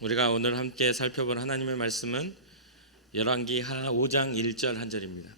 우리가 오늘 함께 살펴볼 하나님의 말씀은 열왕기하 5장 1절 한 절입니다.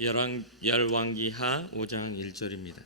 열왕기하 5장 1절입니다.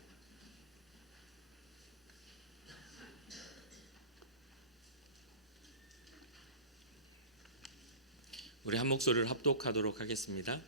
우리 한 목소리를 합독하도록 하겠습니다.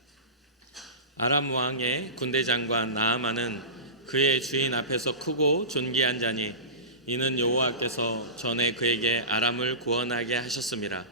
아람 왕의 군대 장관 나아만은 그의 주인 앞에서 크고 존귀한 자니 이는 여호와께서 전에 그에게 아람을 구원하게 하셨음이라.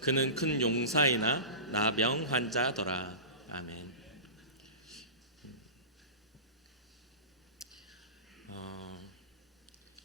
그는 큰 용사이나 나병 환자더라. 아멘.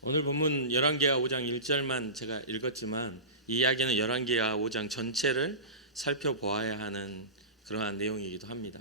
오늘 본문 열왕기하 5장 1절만 제가 읽었지만 이 이야기는 열왕기하 5장 전체를 살펴보아야 하는 그러한 내용이기도 합니다.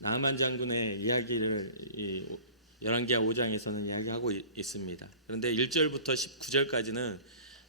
나아만 장군의 이야기를 열왕기하 5장에서는 이야기하고 있습니다. 그런데 1절부터 19절까지는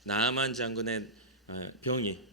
나아만 장군의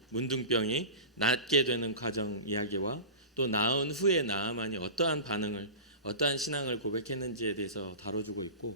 문둥병이 낫게 되는 과정 이야기와 또 나은 후에 나아만이 어떠한 반응을, 어떠한 신앙을 고백했는지에 대해서 다뤄주고 있고,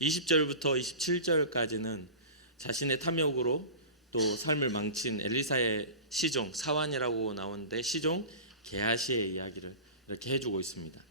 20절부터 27절까지는 자신의 탐욕으로 또 삶을 망친 엘리사의 시종, 사환이라고 나오는데 시종 게하시의 이야기를 이렇게 해주고 있습니다.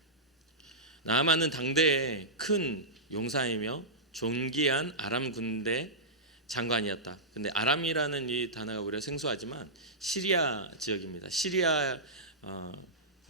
나아만은 당대의 큰 용사이며 존귀한 아람 군대 장관이었다. 근데 아람이라는 이 단어가 우리가 생소하지만 시리아 지역입니다.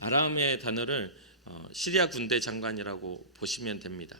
아람의 단어를 시리아 군대 장관이라고 보시면 됩니다.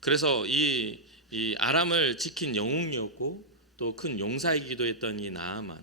그래서 이 아람을 지킨 영웅이었고 또 큰 용사이기도 했던 이 나아만,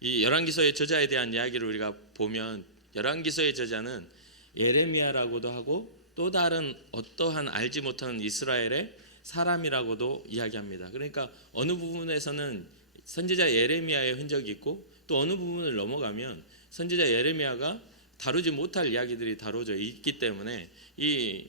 이 열왕기서의 저자에 대한 이야기를 우리가 보면 열왕기서의 저자는 예레미야라고도 하고 또 다른 어떠한 알지 못하는 이스라엘의 사람이라고도 이야기합니다. 그러니까 어느 부분에서는 선지자 예레미야의 흔적이 있고 또 어느 부분을 넘어가면 선지자 예레미야가 다루지 못할 이야기들이 다뤄져 있기 때문에 이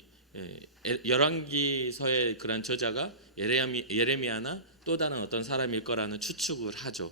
열왕기서의 그런 저자가 예레미야나 또 다른 어떤 사람일 거라는 추측을 하죠.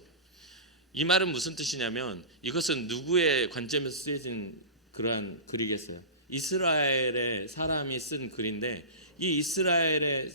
이 말은 무슨 뜻이냐면 이것은 누구의 관점에서 쓰여진 그러한 글이겠어요? 이스라엘의 사람이 쓴 글인데 이 이스라엘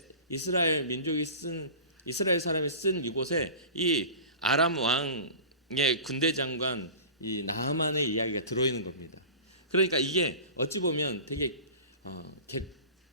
민족이 쓴, 이스라엘 사람이 쓴 이곳에 이 아람 왕의 군대 장관 이 나아만의 이야기가 들어있는 겁니다. 그러니까 이게 어찌 보면 되게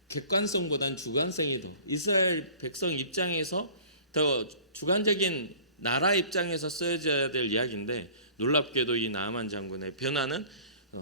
객관성보다는 주관성이 더, 이스라엘 백성 입장에서 더 주관적인 나라 입장에서 써져야 될 이야기인데, 놀랍게도 이 나아만 장군의 변화는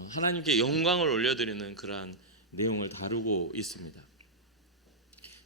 하나님께 영광을 올려드리는 그러한 내용을 다루고 있습니다.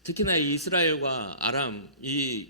특히나 이 이스라엘과 아람 이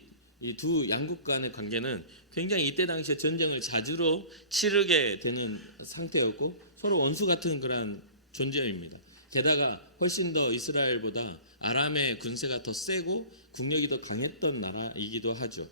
두 양국 간의 관계는 굉장히 이때 당시에 전쟁을 자주로 치르게 되는 상태였고 서로 원수 같은 그러한 존재입니다. 게다가 훨씬 더 이스라엘보다 아람의 군세가 더 세고 국력이 더 강했던 나라이기도 하죠.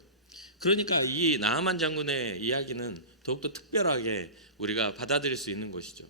그러니까 이 나아만 장군의 이야기는 더욱더 특별하게 우리가 받아들일 수 있는 것이죠.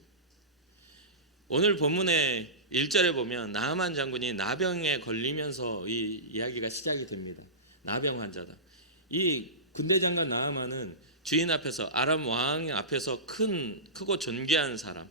오늘 본문의 1절에 보면 나아만 장군이 나병에 걸리면서 이 이야기가 시작이 됩니다. 나병 환자다. 이 군대 장관 나아만은 주인 앞에서, 아람 왕 앞에서 크고 존귀한 사람,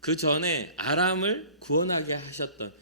그 전에 아람을 구원하게 하셨던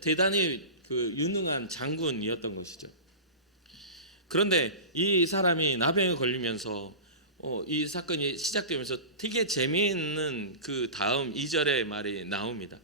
대단히 유능한 장군이었던 것이죠. 그런데 이 사람이 나병에 걸리면서 이 사건이 시작되면서 되게 재미있는 그 다음 2절의 말이 나옵니다.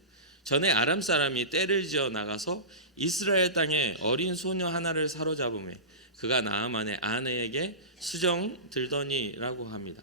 전에 아람 사람이 떼를 지어 나가서 이스라엘 땅에 어린 소녀 하나를 사로잡음에 그가 나아만의 아내에게 수정 들더니라고 합니다.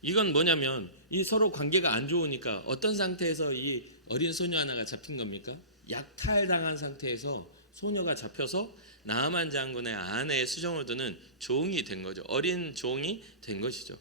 이건 뭐냐면 이 서로 관계가 안 좋으니까 어떤 상태에서 이 어린 소녀 하나가 잡힌 겁니까? 약탈당한 상태에서 소녀가 잡혀서 나아만 장군의 아내의 수정을 두는 종이 된 거죠. 어린 종이 된 것이죠.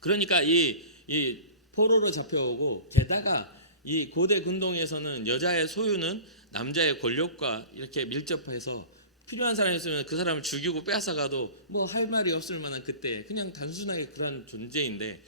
그러니까 이 포로로 잡혀오고, 게다가 이 고대 군동에서는 여자의 소유는 남자의 권력과 이렇게 밀접해서 필요한 사람이 있으면 그 사람을 죽이고 빼앗아가도 뭐 할 말이 없을 만한, 그때 그냥 단순하게 그런 존재인데,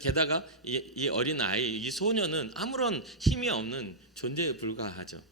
게다가 이 어린 아이, 이 소녀는 아무런 힘이 없는 존재에 불과하죠.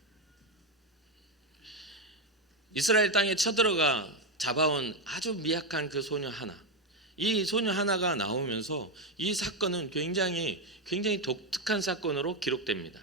이스라엘 땅에 쳐들어가 잡아온 아주 미약한 그 소녀 하나, 이 소녀 하나가 나오면서 이 사건은 굉장히 독특한 사건으로 기록됩니다.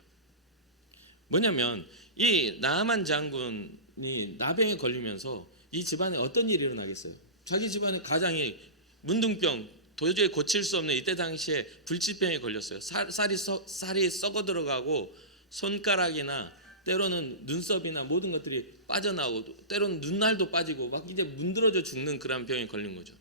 뭐냐면 이 나아만 장군 나병에 걸리면서 이 집안에 어떤 일이 일어나겠어요? 자기 집안의 가장이 문둥병, 도저히 고칠 수 없는 이때 당시에 불치병에 걸렸어요. 살이 썩어 들어가고 손가락이나 때로는 눈썹이나 모든 것들이 빠져나오고 때로는 눈알도 빠지고 막 이제 문드러져 죽는 그런 병에 걸린 거죠.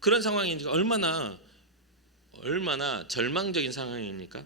그런 상황이니까 얼마나 절망적인 상황입니까?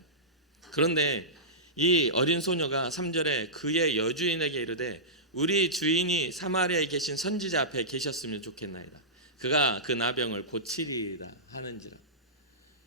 그런데 이 어린 소녀가 3절에 그의 여주인에게 이르되 우리 주인이 사마리아에 계신 선지자 앞에 계셨으면 좋겠나이다. 그가 그 나병을 고치리라 하는지라.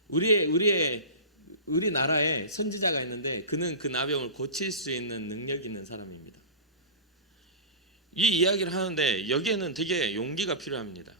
우리 나라에 선지자가 있는데 그는 그 나병을 고칠 수 있는 능력 있는 사람입니다. 이 이야기를 하는데 여기에는 되게 용기가 필요합니다.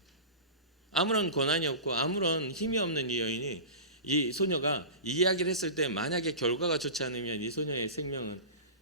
아무런 권한이 없고 아무런 힘이 없는 이 여인이 이 소녀가 이 이야기를 했을 때 만약에 결과가 좋지 않으면 이 소녀의 생명은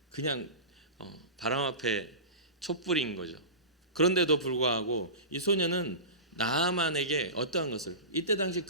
그냥 바람 앞에 촛불인 거죠. 그런데도 불구하고 이 소녀는 나아만에게 어떠한 것을 이때 당시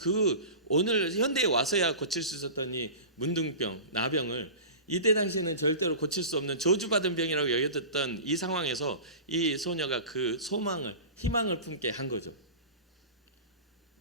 오늘 현대에 와서야 고칠 수 있었던 이 문둥병, 나병을 이때 당시에는 절대로 고칠 수 없는 저주받은 병이라고 여겼던 이 상황에서 이 소녀가 그 소망을, 희망을 품게 한 거죠.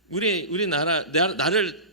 우리 나를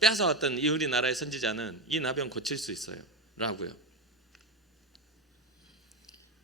뺏어왔던 이 우리나라의 선지자는 이 나병 고칠 수 있어요 라고요.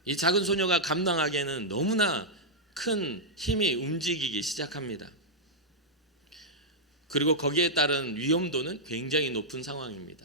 이 작은 소녀가 감당하기에는 너무나 큰 힘이 움직이기 시작합니다. 그리고 거기에 따른 위험도는 굉장히 높은 상황입니다.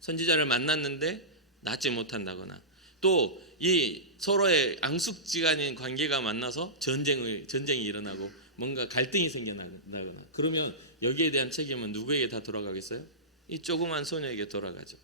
선지자를 만났는데 낫지 못한다거나 또 이 서로의 앙숙지간인 관계가 만나서 전쟁이 일어나고 뭔가 갈등이 생겨나거나 그러면 여기에 대한 책임은 누구에게 다 돌아가겠어요? 이 조그만 소녀에게 돌아가죠.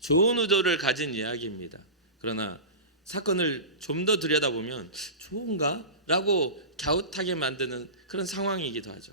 좋은 의도를 가진 이야기입니다. 그러나 사건을 좀 더 들여다보면 좋은가? 라고 갸웃하게 만드는 그런 상황이기도 하죠.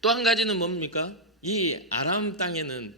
또 한 가지는 뭡니까? 이 아람 땅에는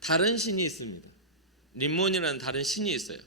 다른 신이 있습니다. 림몬이라는 다른 신이 있어요.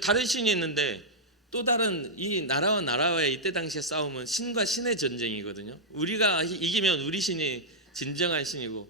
다른 신이 있는데 또 다른 이 나라와 나라와의 이때 당시의 싸움은 신과 신의 전쟁이거든요. 우리가 이기면 우리 신이 진정한 신이고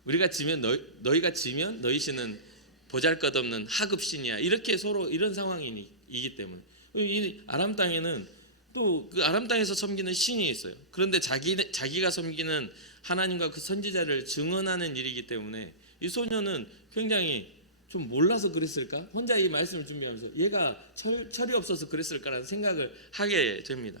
우리가 지면 너희가 지면 너희 신은 보잘것없는 하급 신이야. 이렇게 서로 이런 상황이기 때문에 이 아람 땅에는 또 그 아람 땅에서 섬기는 신이 있어요. 그런데 자기가 섬기는 하나님과 그 선지자를 증언하는 일이기 때문에 이 소녀는 굉장히 좀 몰라서 그랬을까? 혼자 이 말씀을 준비하면서 얘가 철이 없어서 그랬을까라는 생각을 하게 됩니다.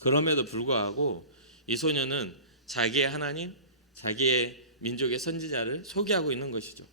그럼에도 불구하고 이 소녀는 자기의 하나님, 자기의 민족의 선지자를 소개하고 있는 것이죠.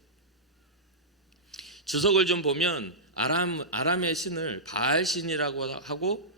주석을 좀 보면 아람의 신을 바알 신이라고 하고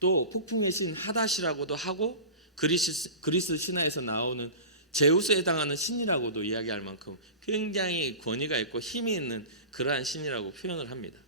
또 폭풍의 신 하닷이라고도 하고 그리스 신화에서 나오는 제우스에 해당하는 신이라고도 이야기할 만큼 굉장히 권위가 있고 힘이 있는 그러한 신이라고 표현을 합니다.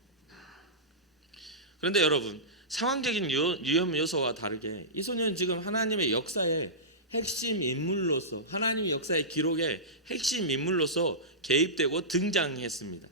그런데 여러분, 상황적인 위험 요소와 다르게 이 소녀는 지금 하나님의 역사의 핵심 인물로서, 하나님의 역사의 기록의 핵심 인물로서 개입되고 등장했습니다.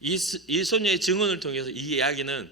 이 소녀의 증언을 통해서 이 이야기는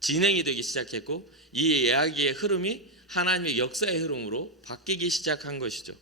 진행이 되기 시작했고 이 이야기의 흐름이 하나님의 역사의 흐름으로 바뀌기 시작한 것이죠.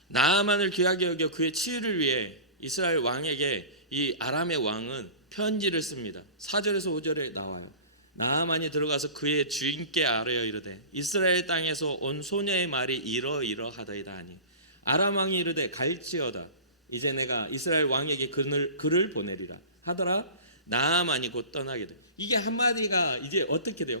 나아만을 귀하게 여겨 그의 치유를 위해 이스라엘 왕에게 이 아람의 왕은 편지를 씁니다. 4절에서 5절에 나와요. 나아만이 들어가서 그의 주인께 아뢰어 이르되 이스라엘 땅에서 온 소녀의 말이 이러이러하다이다 하니 아람 왕이 이르되 갈지어다. 이제 내가 이스라엘 왕에게 글을 보내리라 하더라. 나아만이 곧 떠나게 돼. 이게 한마디가 이제 어떻게 돼요?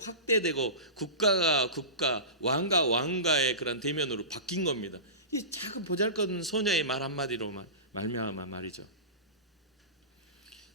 확대되고 국가가 국가, 왕과 왕가의 그런 대면으로 바뀐 겁니다. 이 작은 보잘것없는 소녀의 말 한마디로 말미암아 말이죠.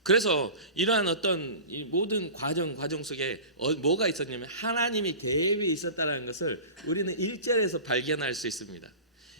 그래서 이러한 어떤 이 모든 과정 속에 뭐가 있었냐면 하나님이 개입이 있었다는 것을 우리는 1절에서 발견할 수 있습니다.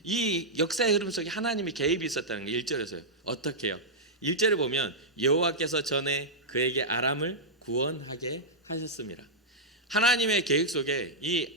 이 역사의 흐름 속에 하나님의 개입이 있었다는 게 1절에서요. 어떻게 해요? 1절에 보면 여호와께서 전에 그에게 아람을 구원하게 하셨습니다. 하나님의 계획 속에 이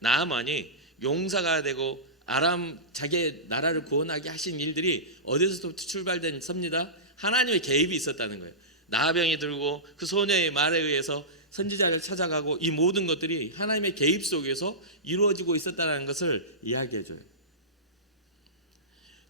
나아만이 용사가 되고 아람 자기의 나라를 구원하게 하신 일들이 어디서부터 출발된 섭니다. 하나님의 개입이 있었다는 거예요. 나병이 들고 그 소녀의 말에 의해서 선지자를 찾아가고 이 모든 것들이 하나님의 개입 속에서 이루어지고 있었다는 것을 이야기해줘요.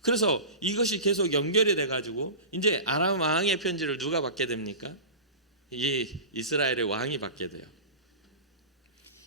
그래서 이것이 계속 연결이 돼가지고 이제 아람 왕의 편지를 누가 받게 됩니까? 이 이스라엘의 왕이 받게 돼요.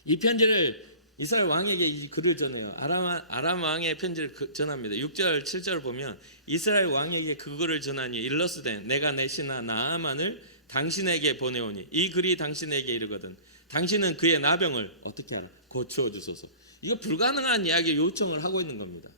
이 편지를 이스라엘 왕에게 이 글을 전해요. 아람 왕의 편지를 전합니다. 6절 7절 보면 이스라엘 왕에게 그거를 전하니 일러스되 내가 내 신하 나아만을 당신에게 보내오니 이 글이 당신에게 이르거든 당신은 그의 나병을 어떻게 하라? 고쳐 주소서. 이거 불가능한 이야기 요청을 하고 있는 겁니다.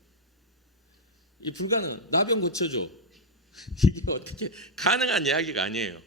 이 불가능한 나병 고쳐줘. 이게 어떻게 가능한 이야기가 아니에요.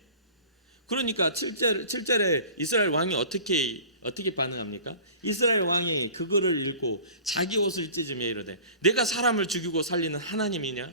그러니까 7절에 이스라엘 왕이 어떻게 반응합니까? 이스라엘 왕이 그거를 읽고 자기 옷을 찢으며 이르되 내가 사람을 죽이고 살리는 하나님이냐?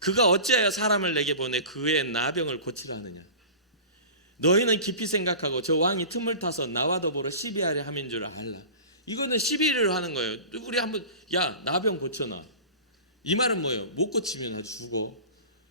그가 어찌하여 사람을 내게 보내 그의 나병을 고치라 하느냐? 너희는 깊이 생각하고 저 왕이 틈을 타서 나와 더불어 시비하려 함인 줄 알라. 이거는 시비를 하는 거예요. 우리 한번 야 나병 고쳐놔. 이 말은 뭐예요? 못 고치면 아주 죽어.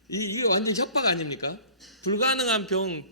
이게 완전 협박 아닙니까? 불가능한 병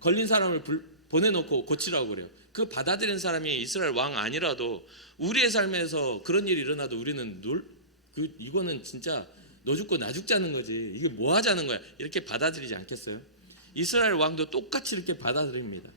걸린 사람을 보내놓고 고치라고 그래요. 그 받아들이는 사람이 이스라엘 왕 아니라도 우리의 삶에서 그런 일이 일어나도 우리는 이거는 진짜 너 죽고 나 죽자는 거지. 이게 뭐 하자는 거야. 이렇게 받아들이지 않겠어요? 이스라엘 왕도 똑같이 이렇게 받아들입니다.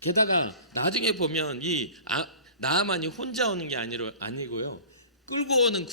게다가 나중에 보면 이 나아만이 혼자 오는 게 아니고요. 끌고 오는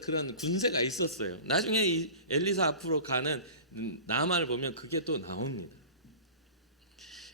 그런 군세가 있었어요. 나중에 이 엘리사 앞으로 가는 나아만을 보면 그게 또 나옵니다.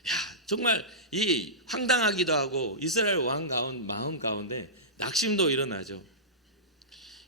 야, 정말 이 황당하기도 하고 이스라엘 왕 마음 가운데 낙심도 일어나죠.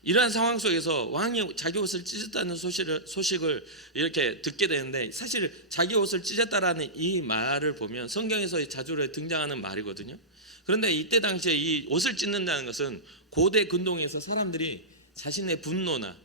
이러한 상황 속에서 왕이 자기 옷을 찢었다는 소식을 이렇게 듣게 되는데 사실 자기 옷을 찢었다라는 이 말을 보면 성경에서 자주 등장하는 말이거든요. 그런데 이때 당시에 이 옷을 찢는다는 것은 고대 근동에서 사람들이 자신의 분노나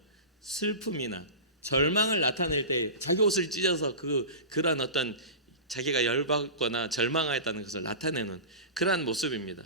슬픔이나 절망을 나타낼 때 자기 옷을 찢어서 그런 어떤 자기가 열받거나 절망하였다는 것을 나타내는 그러한 모습입니다.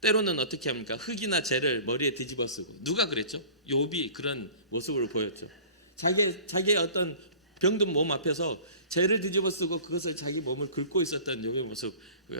때로는 어떻게 합니까? 흙이나 재를 머리에 뒤집어 쓰고. 누가 그랬죠? 욥이 그런 모습을 보였죠. 자기의 어떤 병든 몸 앞에서 재를 뒤집어 쓰고 그것을 자기 몸을 긁고 있었던 욥의 모습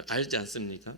알지 않습니까?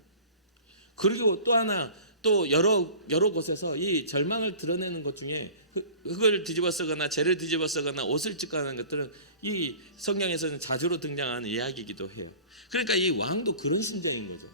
그리고 또 하나 또 여러 곳에서 이 절망을 드러내는 것 중에 흙을 뒤집어 쓰거나 재를 뒤집어 쓰거나 옷을 찢거나 하는 것들은 이 성경에서는 자주로 등장하는 이야기이기도 해요. 그러니까 이 왕도 그런 심정인 거죠.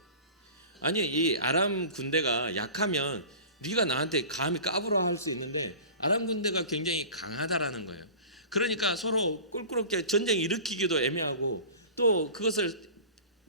아니 이 아람 군대가 약하면 네가 나한테 감히 까불어 할 수 있는데 아람 군대가 굉장히 강하다라는 거예요. 그러니까 서로 꿀꿀하게 전쟁 일으키기도 애매하고 또 그것을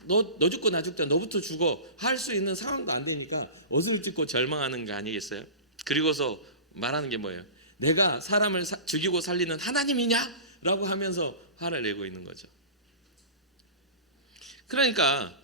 너 죽고 나 죽자 너부터 죽어 할 수 있는 상황도 안 되니까 옷을 찢고 절망하는 거 아니겠어요? 그리고서 말하는 게 뭐예요? 내가 사람을 죽이고 살리는 하나님이냐? 라고 하면서 화를 내고 있는 거죠. 그러니까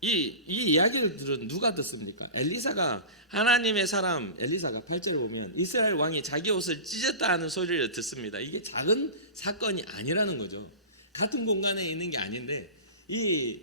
이 이야기를 들은 누가 듣습니까? 엘리사가 하나님의 사람 엘리사가 8절에 보면 이스라엘 왕이 자기 옷을 찢었다 하는 소리를 듣습니다. 이게 작은 사건이 아니라는 거죠. 같은 공간에 있는 게 아닌데 이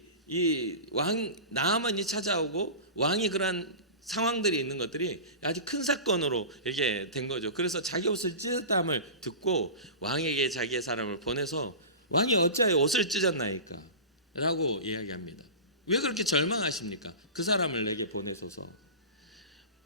왕 나아만이 찾아오고 왕이 그런 상황들이 있는 것들이 아주 큰 사건으로 이렇게 된 거죠. 그래서 자기 옷을 찢었다함을 듣고 왕에게 자기의 사람을 보내서 왕이 어찌하여 옷을 찢었나이까? 라고 이야기합니다. 왜 그렇게 절망하십니까? 그 사람을 내게 보내소서.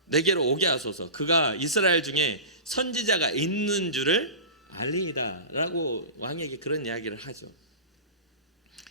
내게로 오게 하소서. 그가 이스라엘 중에 선지자가 있는 줄을 알리이다. 라고 왕에게 그런 이야기를 하죠.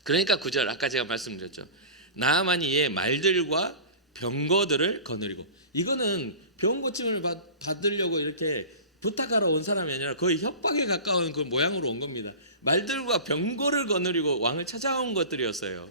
그러니까 9절 아까 제가 말씀드렸죠. 나아만이 이의 말들과 병거들을 거느리고 이거는 병 고침을 받으려고 이렇게 부탁하러 온 사람이 아니라 거의 협박에 가까운 그 모양으로 온 겁니다. 말들과 병거를 거느리고 왕을 찾아온 것들이었어요.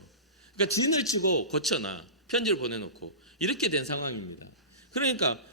그러니까 진을 치고 고쳐놔 편지를 보내놓고 이렇게 된 상황입니다. 그러니까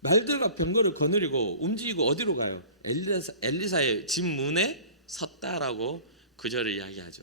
말들과 병거를 거느리고 움직이고 어디로 가요? 엘리사의 집 문에 섰다라고 그절을 이야기하죠.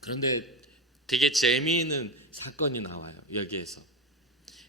그런데 되게 재미있는 사건이 나와요. 여기에서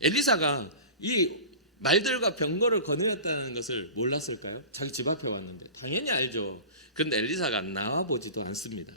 엘리사가 이 말들과 병거를 거느렸다는 것을 몰랐을까요? 자기 집 앞에 왔는데 당연히 알죠. 그런데 엘리사가 나와보지도 않습니다.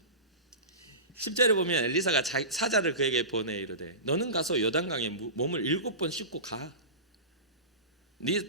10절에 보면 엘리사가 사자를 그에게 보내 이르되 너는 가서 요단강에 몸을 7번 씻고 가.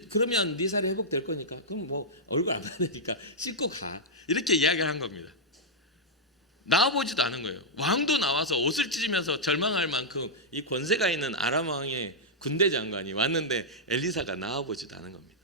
그러면 네 살이 회복될 거니까 그럼 뭐 얼굴 안 받으니까 씻고 가. 이렇게 이야기를 한 겁니다. 나와보지도 않은 거예요. 왕도 나와서 옷을 찢으면서 절망할 만큼 이 권세가 있는 아람 왕의 군대 장관이 왔는데 엘리사가 나와보지도 않은 겁니다.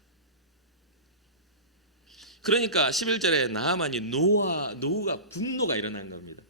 그러니까 11절에 나하만이 노후가 분노가 일어난 겁니다.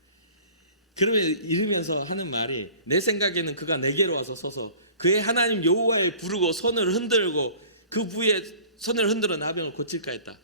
그러면 이러면서 하는 말이, 내 생각에는 그가 내게로 와서 서서 그의 하나님 여호와를 부르고 손을 흔들고 그 부에 손을 흔들어 나병을 고칠까 했다.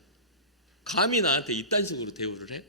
감히 나한테 이딴 식으로 대우를 해?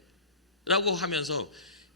라고 하면서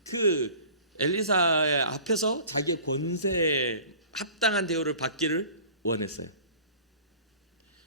그 엘리사의 앞에서 자기의 권세에 합당한 대우를 받기를 원했어요.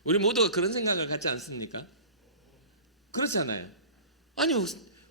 우리 모두가 그런 생각을 갖지 않습니까? 그렇잖아요. 아니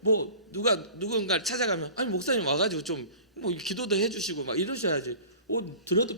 뭐 누군가를 찾아가면, 아니 목사님 와가지고 좀 뭐 기도도 해주시고 막 이러셔야지.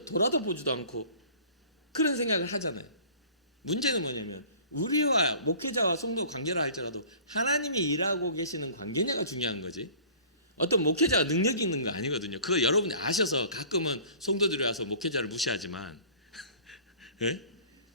돌아도 보지도 않고 그런 생각을 하잖아요. 문제는 뭐냐면, 우리와 목회자와 성도 관계라 할지라도 하나님이 일하고 계시는 관계냐가 중요한 거지. 어떤 목회자가 능력이 있는 거 아니거든요. 그거 여러분이 아셔서 가끔은 성도들이 와서 목회자를 무시하지만 네?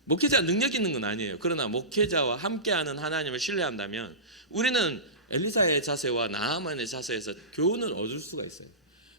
목회자가 능력 있는 건 아니에요. 그러나 목회자와 함께하는 하나님을 신뢰한다면 우리는 엘리사의 자세와 나하만의 자세에서 교훈을 얻을 수가 있어요.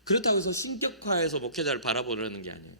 그렇다고 해서 신격화해서 목회자를 바라보려는 게 아니에요.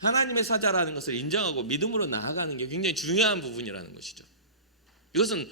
하나님의 사자라는 것을 인정하고 믿음으로 나아가는 게 굉장히 중요한 부분이라는 것이죠. 이것은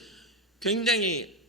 굉장히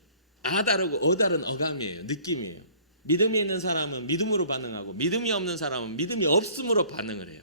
아다르고 어다른 어감이에요. 느낌이에요. 믿음이 있는 사람은 믿음으로 반응하고 믿음이 없는 사람은 믿음이 없음으로 반응을 해요.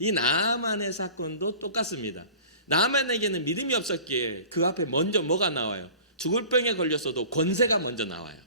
이 나하만의 사건도 똑같습니다. 나하만에게는 믿음이 없었기에 그 앞에 먼저 뭐가 나와요? 죽을 병에 걸렸어도 권세가 먼저 나와요.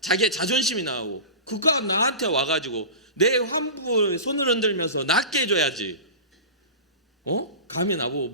자기의 자존심이 나오고, 그가 나한테 와가지고 내 환부에 손을 흔들면서 낫게 해줘야지. 감히 나보고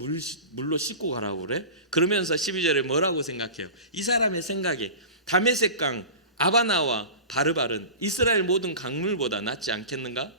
물로 씻고 가라고 그래? 그러면서 12절에 뭐라고 생각해요? 이 사람의 생각에 다메섹강, 아바나와 바르발은 이스라엘 모든 강물보다 낫지 않겠는가?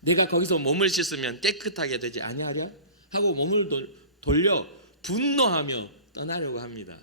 내가 거기서 몸을 씻으면 깨끗하게 되지 아니하랴? 하고 몸을 돌려 분노하며 떠나려고 합니다.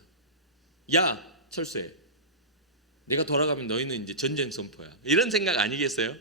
야, 철수해. 내가 돌아가면 너희는 이제 전쟁 선포야. 이런 생각 아니겠어요?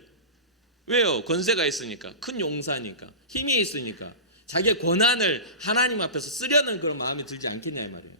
왜요? 권세가 있으니까, 큰 용사니까, 힘이 있으니까, 자기의 권한을 하나님 앞에서 쓰려는 그런 마음이 들지 않겠냐 이 말이에요.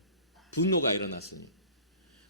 분노가 일어났으니.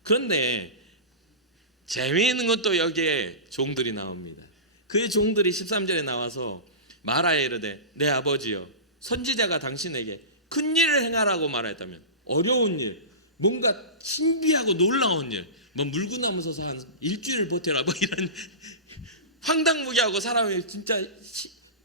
그런데 재미있는 것도 여기에 종들이 나옵니다. 그 종들이 13절에 나와서 말하여 이르되, 내 아버지여, 선지자가 당신에게 큰 일을 행하라고 말하였다면, 어려운 일, 뭔가 신비하고 놀라운 일, 뭐 물구나무 서서 한 일주일을 버텨라, 뭐 이런 황당무계하고 사람이 진짜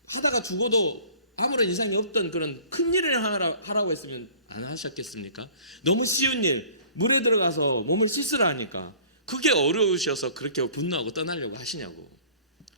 하다가 죽어도 아무런 이상이 없던 그런 큰 일을 하라고 했으면 안 하셨겠습니까? 너무 쉬운 일, 물에 들어가서 몸을 씻으라 하니까 그게 어려우셔서 그렇게 분노하고 떠나려고 하시냐고,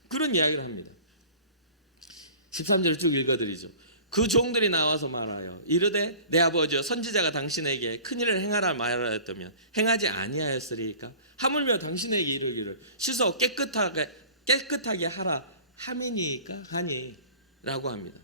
그런 이야기를 합니다. 13절을 쭉 읽어드리죠. 그 종들이 나와서 말하여 이르되, 내 아버지여, 선지자가 당신에게 큰일을 행하라 말하였다면 행하지 아니하였으리까? 하물며 당신에게 이르기를 씻어 깨끗하게 하라 함이니까 하니? 라고 합니다.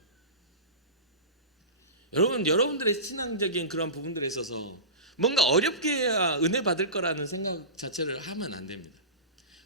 여러분들의 신앙적인 그런 부분들에 있어서 뭔가 어렵게 해야 은혜 받을 거라는 생각 자체를 하면 안 됩니다.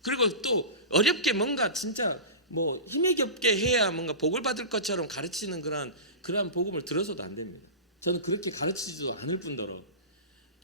그리고 또 어렵게 뭔가 진짜 뭐 힘이 겹게 해야 뭔가 복을 받을 것처럼 가르치는 그러한 복음을 들어서도 안 됩니다. 저는 그렇게 가르치지도 않을 뿐더러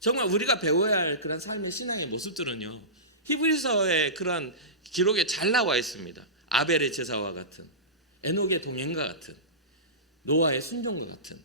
정말 우리가 배워야 할 그런 삶의 신앙의 모습들은요, 히브리서의 그런 기록에 잘 나와 있습니다. 아벨의 제사와 같은, 에녹의 동행과 같은, 노아의 순종과 같은,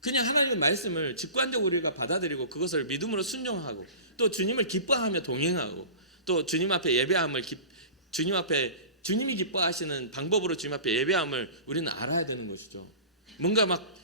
그냥 하나님의 말씀을 직관적으로 우리가 받아들이고 그것을 믿음으로 순종하고 또 주님을 기뻐하며 동행하고 또 주님 앞에 예배함을 주님이 기뻐하시는 방법으로 주님 앞에 예배함을 우리는 알아야 되는 것이죠. 뭔가 막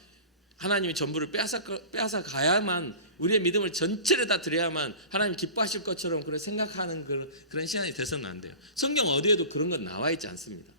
하나님이 전부를 빼앗아 가야만, 우리의 믿음을 전체를 다 드려야만 하나님 기뻐하실 것처럼 그런 생각하는 그런 시간이 돼서는 안 돼요. 성경 어디에도 그런 건 나와 있지 않습니다.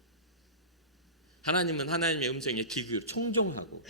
하나님은 하나님의 음성에 귀 기울여 청종하고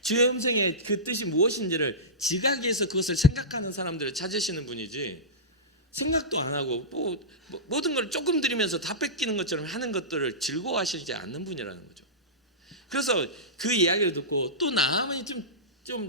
주의 음성의 그 뜻이 무엇인지를 지각해서 그것을 생각하는 사람들을 찾으시는 분이지, 생각도 안 하고 모든 걸 조금 드리면서 다 뺏기는 것처럼 하는 것들을 즐거워하시지 않는 분이라는 거죠. 그래서 그 이야기를 듣고 또 나하만이 좀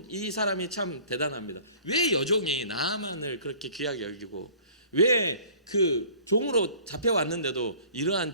이 사람이 참 대단합니다. 왜 여종이 나하만을 그렇게 귀하게 여기고 왜 그 종으로 잡혀왔는데도 이러한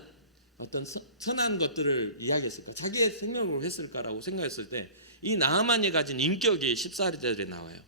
어떤 선한 것들을 이야기했을까, 자기의 생명으로 했을까라고 생각했을 때 이 나하만이 가진 인격이 14절에 나와요.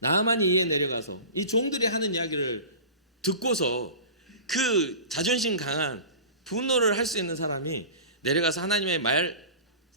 나하만이 이에 내려가서 이 종들이 하는 이야기를 듣고서 그 자존심 강한 분노를 할 수 있는 사람이 내려가서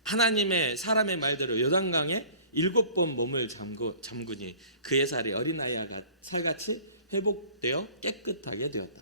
하나님의 사람의 말대로 요단강에 7번 몸을 잠그니 그의 살이 어린아이가 살같이 회복되어 깨끗하게 되었다.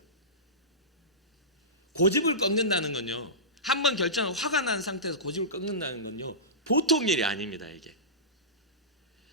고집을 꺾는다는 건요, 한번 결정을 화가 난 상태에서 고집을 꺾는다는 건요 보통 일이 아닙니다. 이게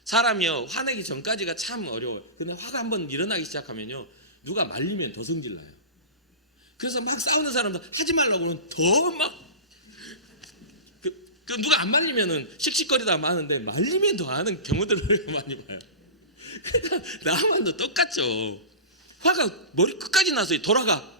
사람이요 화내기 전까지가 참 어려워요. 근데 화가 한번 일어나기 시작하면요 누가 말리면 더 성질나요. 그래서 막 싸우는 사람도 하지 말라고는 더 막 누가 안 말리면은 씩씩거리다 마는데 말리면 더 하는 경우들을 많이 봐요. 그러니까 나만도 똑같죠. 화가 머리 끝까지 나서 돌아가.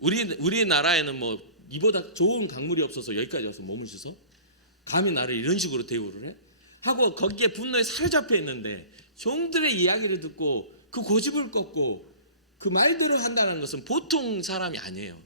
우리나라에는 뭐 이보다 좋은 강물이 없어서 여기까지 와서 몸을 씻어? 감히 나를 이런 식으로 대우를 해? 하고 거기에 분노에 사로잡혀 있는데 종들의 이야기를 듣고 그 고집을 꺾고 그 말대로 한다는 것은 보통 사람이 아니에요.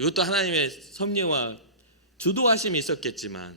이것도 하나님의 섭리와 주도하심이 있었겠지만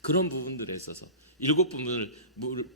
그런 부분들에 있어서 7번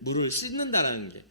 물을 씻는다라는 게,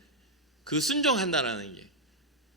그 순종한다라는 게,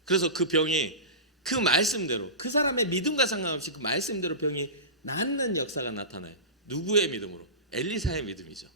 그래서 그 병이 그 말씀대로 그 사람의 믿음과 상관없이 그 말씀대로 병이 낫는 역사가 나타나요. 누구의 믿음으로? 엘리사의 믿음이죠.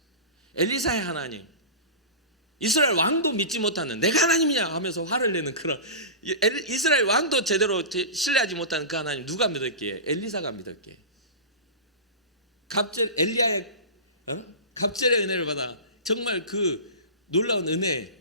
엘리사의 하나님, 이스라엘 왕도 믿지 못하는, 내가 하나님이냐 하면서 화를 내는 그런 이스라엘 왕도 제대로 신뢰하지 못하는 그 하나님 누가 믿었기에? 엘리사가 믿었기에. 갑절의 은혜를 받아 정말 그 놀라운 은혜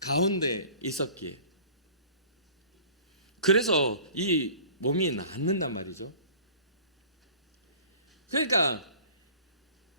가운데 있었기에, 그래서 이 몸이 낫는단 말이죠. 그러니까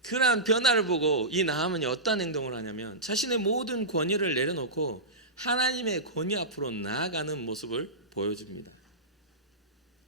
그러한 변화를 보고 이 나아만이 어떤 행동을 하냐면 자신의 모든 권위를 내려놓고 하나님의 권위 앞으로 나아가는 모습을 보여줍니다.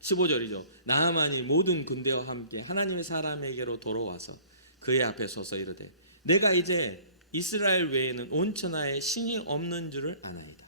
15절이죠. 나아만이 모든 군대와 함께 하나님의 사람에게로 돌아와서 그의 앞에 서서 이르되 내가 이제 이스라엘 외에는 온 천하에 신이 없는 줄을 아나이다.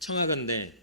청하건대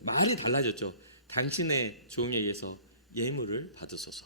말이 달라졌죠. 당신의 종에게서 예물을 받으소서.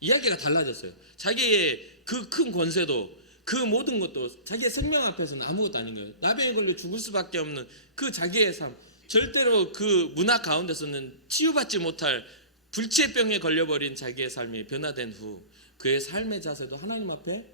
이야기가 달라졌어요. 자기의 그 큰 권세도 그 모든 것도 자기의 생명 앞에서는 아무것도 아닌 거예요. 나병에 걸려 죽을 수밖에 없는 그 자기의 삶, 절대로 그 문화 가운데서는 치유받지 못할 불치병에 걸려버린 자기의 삶이 변화된 후 그의 삶의 자세도 하나님 앞에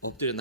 엎드려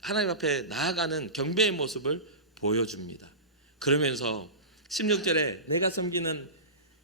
하나님 앞에 나아가는 경배의 모습을 보여줍니다. 그러면서 16절에 내가 섬기는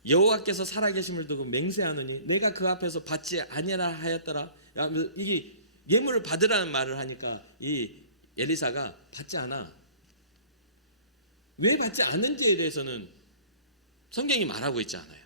여호와께서 살아계심을 두고 맹세하노니 내가 그 앞에서 받지 아니라 하였더라. 이게 예물을 받으라는 말을 하니까 이 엘리사가 받지 않아. 왜 받지 않는지에 대해서는 성경이 말하고 있지 않아요.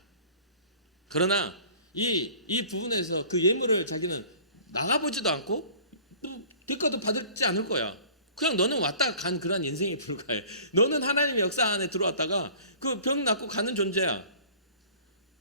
그러나 이 부분에서 그 예물을 자기는 나가보지도 않고 또 대가도 받지 않을 거야. 그냥 너는 왔다 간 그런 인생에 불과해. 너는 하나님의 역사 안에 들어왔다가 그 병 낫고 가는 존재야.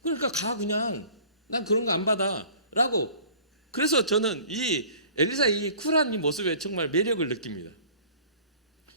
그러니까 가, 그냥 난 그런 거 안 받아 라고. 그래서 저는 이 엘리사의 이 쿨한 이 모습에 정말 매력을 느낍니다.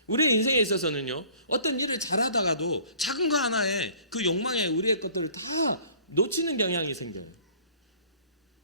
우리의 인생에 있어서는요, 어떤 일을 잘하다가도 작은 거 하나에 그 욕망에 우리의 것들을 다 놓치는 경향이 생겨요.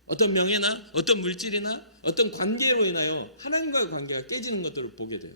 어떤 명예나 어떤 물질이나 어떤 관계로 인하여 하나님과의 관계가 깨지는 것들을 보게 돼요.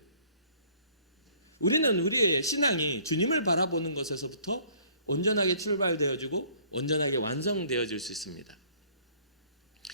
우리는 우리의 신앙이 주님을 바라보는 것에서부터 온전하게 출발되어지고 온전하게 완성되어질 수 있습니다.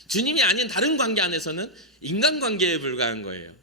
주님이 아닌 다른 관계 안에서는 인간관계에 불과한 거예요.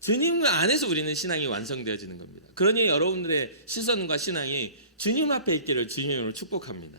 주님 안에서 우리는 신앙이 완성되어지는 겁니다. 그러니 여러분들의 시선과 신앙이 주님 앞에 있기를 주님으로 축복합니다.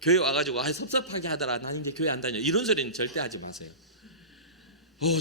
교회 와가지고 섭섭하게 하더라, 난 이제 교회 안 다녀, 이런 소리는 절대 하지 마세요.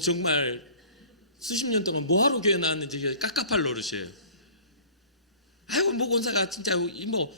정말 수십 년 동안 뭐하러 교회 나왔는지 깝깝할 노릇이에요. 아이고 뭐 권사가 진짜 뭐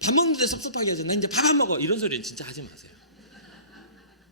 밥 먹는데 섭섭하게 하지, 나 이제 밥 안 먹어, 이런 소리는 진짜 하지 마세요.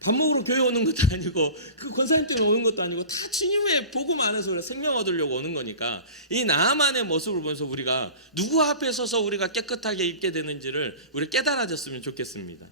밥 먹으러 교회 오는 것도 아니고 그 권사님 때문에 오는 것도 아니고 다 주님의 복음 안에서 생명 얻으려고 오는 거니까 이 나아만의 모습을 보면서 우리가 누구 앞에 서서 우리가 깨끗하게 입게 되는지를 우리 깨달아졌으면 좋겠습니다.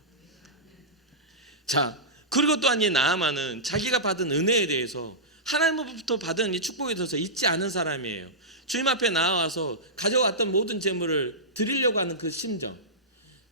자, 그리고 또한 이 나아만은 자기가 받은 은혜에 대해서 하나님으로부터 받은 이 축복에 대해서 잊지 않은 사람이에요. 주님 앞에 나와서 가져왔던 모든 재물을 드리려고 하는 그 심정,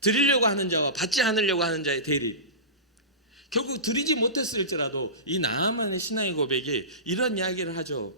드리려고 하는 자와 받지 않으려고 하는 자의 대립, 결국 드리지 못했을지라도 이 나아만의 신앙의 고백이 이런 이야기를 하죠.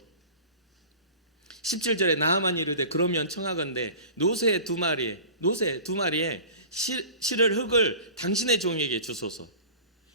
17절에 나아만이 이르되 그러면 청하건대 노새 두 마리에 실을 흙을 당신의 종에게 주소서.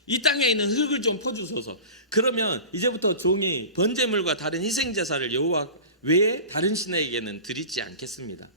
이 땅에 있는 흙을 좀 퍼주소서. 그러면 이제부터 종이 번제물과 다른 희생제사를 여호와 외에 다른 신에게는 드리지 않겠습니다.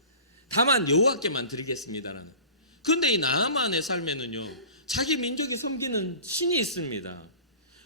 다만 여호와께만 드리겠습니다라는. 그런데 이 나아만의 삶에는요, 자기 민족이 섬기는 신이 있습니다.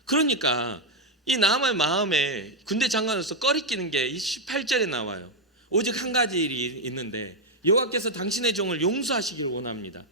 그러니까 이 나아만의 마음에 군대 장관으로서 꺼리끼는 게 이 18절에 나와요. 오직 한 가지 일이 있는데 여호와께서 당신의 종을 용서하시기를 원합니다.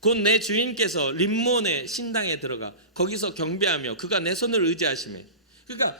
곧 내 주인께서 림몬의 신당에 들어가 거기서 경배하며 그가 내 손을 의지하시매. 그러니까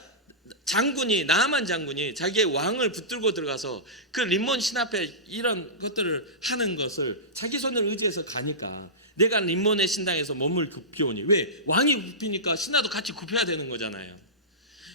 나아만 장군이 자기의 왕을 붙들고 들어가서 그 림몬 신 앞에 이런 것들을 하는 것을 자기 손을 의지해서 가니까 내가 림몬의 신당에서 몸을 굽히오니. 왜? 왕이 굽히니까 신하도 같이 굽혀야 되는 거잖아요.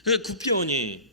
그래서 굽히오니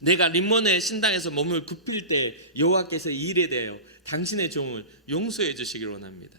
내가 림몬의 신당에서 몸을 굽힐 때 여호와께서 이 일에 대하여 당신의 종을 용서해 주시기를 원합니다.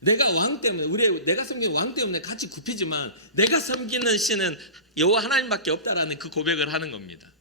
내가 왕 때문에 내가 섬기는 왕 때문에 같이 굽히지만 내가 섬기는 신은 여호와 하나님밖에 없다라는 그 고백을 하는 겁니다.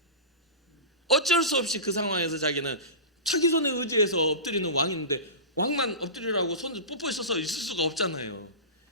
어쩔 수 없이 그 상황에서 자기는 자기 손에 의지해서 엎드리는 왕인데 왕만 엎드리라고 손을 뻗고 있어서 있을 수가 없잖아요.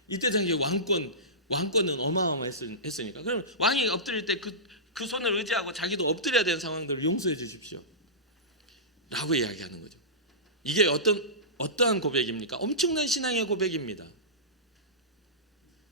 이때 당시 왕권은 어마어마했으니까. 그럼 왕이 엎드릴 때 그 손을 의지하고 자기도 엎드려야 되는 상황들을 용서해 주십시오 라고 이야기하는 거죠. 이게 어떠한 고백입니까? 엄청난 신앙의 고백입니다.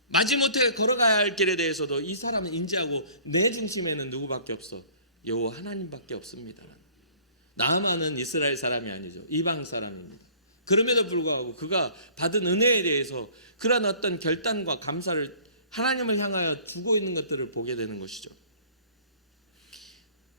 마지못해 걸어가야 할 길에 대해서도 이 사람은 인지하고 내 중심에는 누구밖에 없어? 여호와 하나님밖에 없습니다. 나아만은 이스라엘 사람이 아니죠. 이방 사람입니다. 그럼에도 불구하고 그가 받은 은혜에 대해서 그런 어떤 결단과 감사를 하나님을 향하여 주고 있는 것들을 보게 되는 것이죠.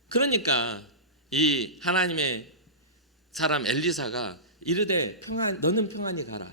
그러니까 이 하나님의 사람 엘리사가 이르되 너는 평안히 가라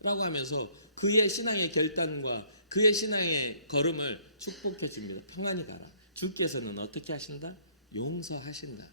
라고 하면서 그의 신앙의 결단과 그의 신앙의 걸음을 축복해 줍니다. 평안히 가라. 주께서는 어떻게 하신다? 용서하신다.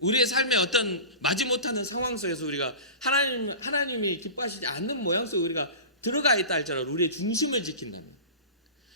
우리의 삶의 어떤 마지못하는 상황 속에서 우리가 하나님이 기뻐하시지 않는 모양 속에 우리가 들어가 있다 할지라도 우리의 중심을 지킨다면,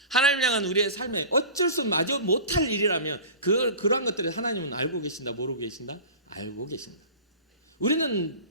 하나님 향한 우리의 삶에 어쩔 수 마저 못할 일이라면 그런 것들을 하나님은 알고 계신다, 모르고 계신다? 알고 계신다. 우리는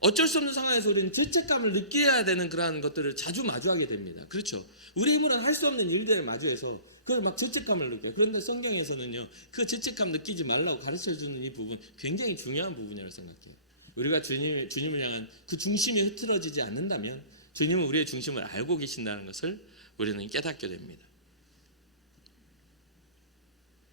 어쩔 수 없는 상황에서 우리는 죄책감을 느껴야 되는 그러한 것들을 자주 마주하게 됩니다. 그렇죠? 우리 힘으로는 할 수 없는 일들을 마주해서 그걸 막 죄책감을 느껴요. 그런데 성경에서는요, 그 죄책감 느끼지 말라고 가르쳐주는 이 부분 굉장히 중요한 부분이라고 생각해요. 우리가 주님을 향한 그 중심이 흐트러지지 않는다면 주님은 우리의 중심을 알고 계신다는 것을 우리는 깨닫게 됩니다.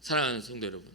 사랑하는 성도 여러분,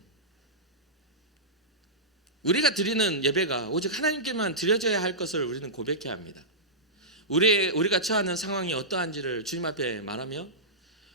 우리가 드리는 예배가 오직 하나님께만 드려져야 할 것을 우리는 고백해야 합니다. 우리가 처하는 상황이 어떠한지를 주님 앞에 말하며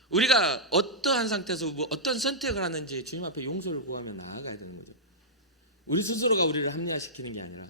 우리가 어떠한 상태에서 어떤 선택을 하는지 주님 앞에 용서를 구하며 나아가야 되는 거죠. 우리 스스로가 우리를 합리화시키는 게 아니라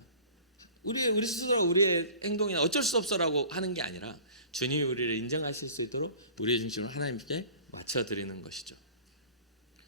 우리 스스로가 우리의 행동에 어쩔 수 없어라고 하는 게 아니라 주님이 우리를 인정하실 수 있도록 우리의 중심을 하나님께 맞춰드리는 것이죠.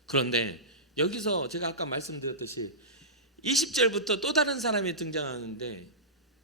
그런데 여기서 제가 아까 말씀드렸듯이 20절부터 또 다른 사람이 등장하는데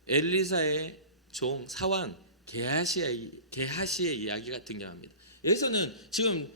엘리사의 종 사환 게하시의 이야기가 등장합니다. 여기서는 지금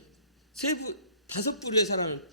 다섯 부류의 사람을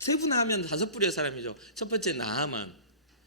세분하면 다섯 부류의 사람이죠. 첫 번째 나아만,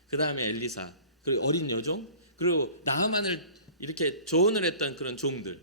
그 다음에 엘리사, 그리고 어린 여종, 그리고 나아만을 이렇게 조언을 했던 그런 종들,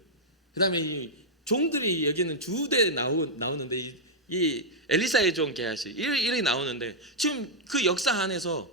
그 다음에 이 종들이 여기는 주대 나오는데 이 엘리사의 종 게하시 이렇게 나오는데 지금 그 역사 안에서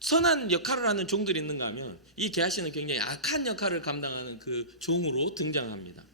선한 역할을 하는 종들이 있는가 하면 이 게하시는 굉장히 악한 역할을 감당하는 그 종으로 등장합니다.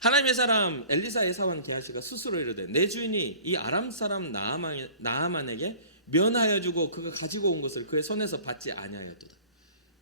하나님의 사람 엘리사의 사원 게하시가 스스로 이르되 내 주인이 이 아람 사람 나아만에게 면하여 주고 그가 가지고 온 것을 그의 손에서 받지 아니하였도다.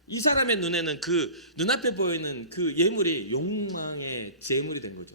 이 사람의 눈에는 그 눈앞에 보이는 그 예물이 욕망의 제물이 된 거죠.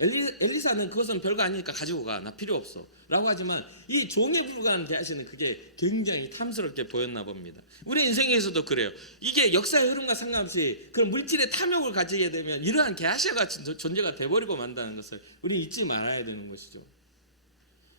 엘리사는 그것은 별거 아니니까 가지고 가, 나 필요 없어 라고 하지만 이 종에 불과한 게하시는 그게 굉장히 탐스럽게 보였나 봅니다. 우리 인생에서도 그래요. 이게 역사의 흐름과 상관없이 그런 물질의 탐욕을 가지게 되면 이러한 게하시 같은 존재가 돼버리고 만다는 것을 우리 잊지 말아야 되는 것이죠.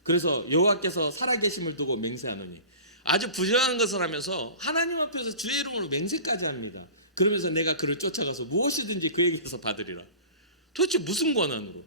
그래서 여호와께서 살아계심을 두고 맹세하노니, 아주 부정한 것을 하면서 하나님 앞에서 주의 이름으로 맹세까지 합니다. 그러면서 내가 그를 쫓아가서 무엇이든지 그에게서 받으리라. 도대체 무슨 권한으로?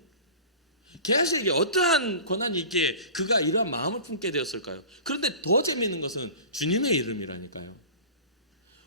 게하시에게 어떠한 권한이 있기에 그가 이러한 마음을 품게 되었을까요? 그런데 더 재미있는 것은 주님의 이름이라니까요.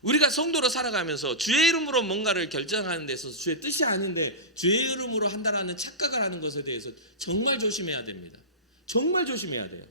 우리가 성도로 살아가면서 주의 이름으로 뭔가를 결정하는 데 있어서 주의 뜻이 아닌데 주의 이름으로 한다라는 착각을 하는 것에 대해서 정말 조심해야 됩니다. 정말 조심해야 돼요.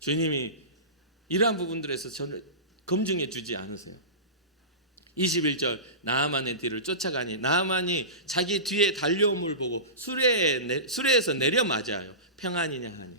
주님이 이러한 부분들에서 저를 검증해 주지 않으세요. 21절 나아만의 뒤를 쫓아가니 나아만이 자기 뒤에 달려옴을 보고 수레에서 내려 맞아요. 평안이냐 하니.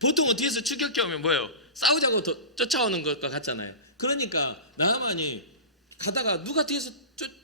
보통은 뒤에서 추격해 오면 뭐예요? 싸우자고 쫓아오는 것과 같잖아요. 그러니까 나아만이 가다가 누가 뒤에서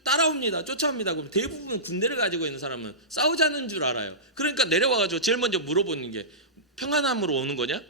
따라옵니다. 쫓아옵니다. 그럼 대부분 군대를 가지고 있는 사람은 싸우자는 줄 알아요. 그러니까 내려와가지고 제일 먼저 물어보는 게 평안함으로 오는 거냐?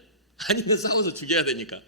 아니면 싸워서 죽여야 되니까.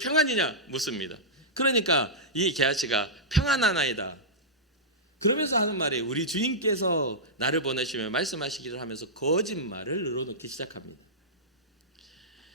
평안이냐 묻습니다. 그러니까 이 게하시가 평안하나이다. 그러면서 하는 말이 우리 주인께서 나를 보내시며 말씀하시기를 하면서 거짓말을 늘어놓기 시작합니다.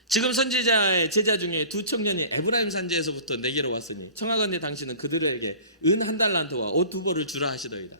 지금 선지자의 제자 중에 두 청년이 에브라임 산지에서부터 내게로 왔으니 청하건대 당신은 그들에게 은 1달란트와 옷 2벌을 주라 하시더이다.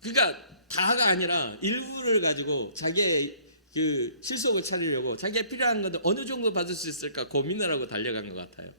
그러니까 다가 아니라 일부를 가지고 자기의 그 실속을 차리려고 자기가 필요한 것을 어느 정도 받을 수 있을까 고민을 하고 달려간 것 같아요.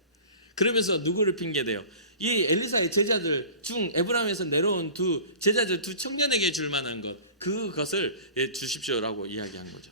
그러면서 누구를 핑계대요? 이 엘리사의 제자들 중 에브라임에서 내려온 두 제자들 두 청년에게 줄 만한 것 그것을 주십시오라고 이야기한 거죠.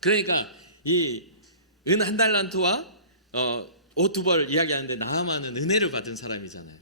그러니까 이 은 1달란트와 옷 2벌 이야기하는데 나아만은 은혜를 받은 사람이잖아요.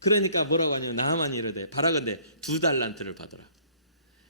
그러니까 뭐라고 하냐면 나아만이 이르되 바라건대 2달란트를 받으라.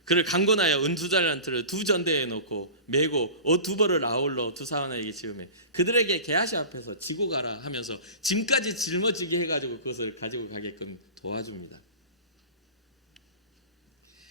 그를 강권하여 은 2달란트를 두 전대에 놓고 메고 옷 2벌을 아울러 두 사원에게 지으매 그들에게 게하시 앞에서 지고 가라 하면서 짐까지 짊어지게 해가지고 그것을 가지고 가게끔 도와줍니다.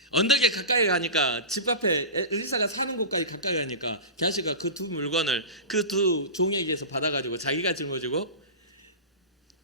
언덕에 가까이 가니까 집 앞에 엘리사가 사는 곳까지 가까이 가니까 게하시가 그 두 물건을 그 두 종에게서 받아가지고 자기가 짊어지고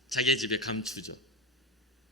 자기의 집에 감추죠.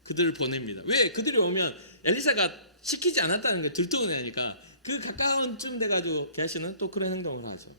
그들을 보냅니다. 왜? 그들이 오면 엘리사가 시키지 않았다는 게 들통나니까 그 가까운 쯤 돼가지고 게하시는 또 그런 행동을 하죠.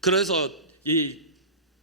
그래서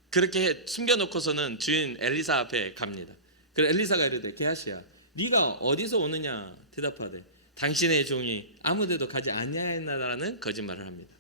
그렇게 숨겨놓고서는 주인 엘리사 앞에 갑니다. 그래서 엘리사가 이르되 게하시야 네가 어디서 오느냐 대답하되 당신의 종이 아무데도 가지 아니하였나라는 거짓말을 합니다.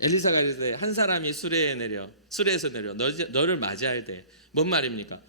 엘리사가 이르되 한 사람이 수레에서 내려 너를 맞이할 때 뭔 말입니까?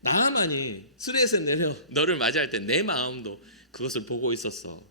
나아만이 수레에서 내려 너를 맞이할 때 내 마음도 그것을 보고 있었어.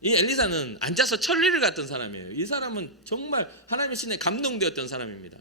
이 엘리사는 앉아서 천리를 갔던 사람이에요. 이 사람은 정말 하나님의 신에 감동되었던 사람입니다.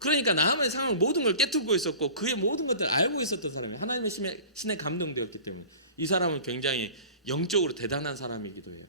그러니까 나아만의 상황 모든 걸 깨뜨리고 있었고 그의 모든 것들을 알고 있었던 사람이에요. 하나님의 신에 감동되었기 때문에 이 사람은 굉장히 영적으로 대단한 사람이기도 해요.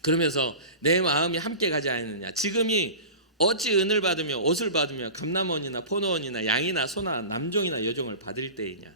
그러면서 내 마음이 함께 가지 않느냐. 지금이 어찌 은을 받으며 옷을 받으며 감람원이나 포도원이나 양이나 소나 남종이나 여종을 받을 때이냐.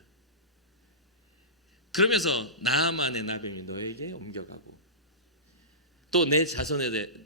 그러면서 나아만의 나병이 너에게 옮겨가고 또 내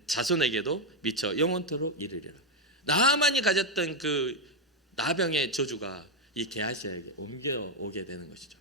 자손에게도 미쳐 영원토록 이르리라. 나아만이 가졌던 그 나병의 저주가 이 게하시에게 옮겨오게 되는 것이죠.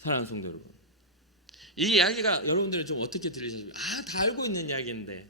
사랑하는 성도 여러분, 이 이야기가 여러분들은 좀 어떻게 들리셨습니까? 다 알고 있는 이야기인데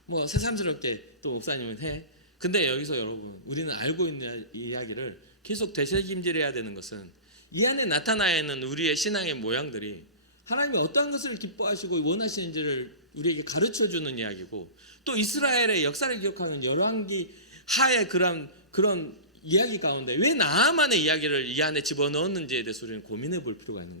뭐 새삼스럽게 또 목사님은 해. 근데 여기서 여러분 우리는 알고 있는 이야기를 계속 되새김질해야 되는 것은 이 안에 나타나 있는 우리의 신앙의 모양들이 하나님이 어떠한 것을 기뻐하시고 원하시는지를 우리에게 가르쳐주는 이야기고 또 이스라엘의 역사를 기억하는 열왕기 하의 그런 이야기 가운데 왜 나아만의 이야기를 이 안에 집어넣었는지에 대해서 우리는 고민해 볼 필요가 있는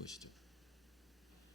것이죠.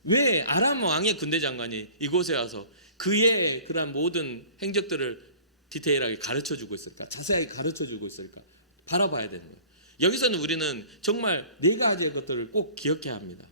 왜 아람 왕의 군대 장관이 이곳에 와서 그의 그런 모든 행적들을 디테일하게 가르쳐주고 있을까? 자세하게 가르쳐주고 있을까? 바라봐야 되는 거예요. 여기서는 우리는 정말 4가지의 것들을 꼭 기억해야 합니다.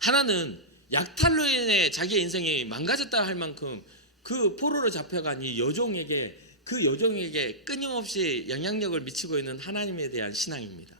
하나는 약탈로 인해 자기의 인생이 망가졌다 할 만큼 그 포로로 잡혀간 이 여종에게 그 여종에게 끊임없이 영향력을 미치고 있는 하나님에 대한 신앙입니다.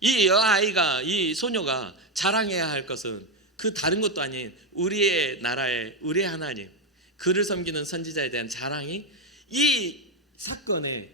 이 여아이가 이 소녀가 자랑해야 할 것은 그 다른 것도 아닌 우리의 나라의 우리의 하나님 그를 섬기는 선지자에 대한 자랑이 이 사건의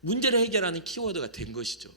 문제를 해결하는 키워드가 된 것이죠.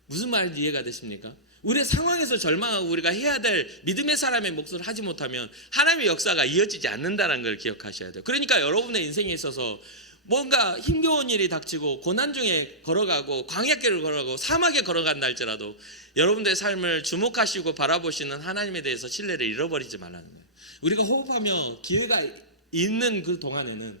무슨 말인지 이해가 되십니까? 우리의 상황에서 절망하고 우리가 해야 될 믿음의 사람의 몫을 하지 못하면 하나님의 역사가 이어지지 않는다는 걸 기억하셔야 돼요. 그러니까 여러분의 인생에 있어서 뭔가 힘겨운 일이 닥치고 고난 중에 걸어가고 광야길을 걸어가고 사막에 걸어간다 할지라도 여러분들의 삶을 주목하시고 바라보시는 하나님에 대해서 신뢰를 잃어버리지 말라는 거예요. 우리가 호흡하며 기회가 있는 그 동안에는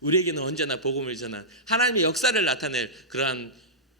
우리에게는 언제나 복음을 전한 하나님의 역사를 나타낼 그러한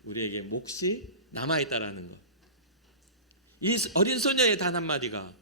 우리에게 몫이 남아있다라는 것. 이 어린 소녀의 단 한마디가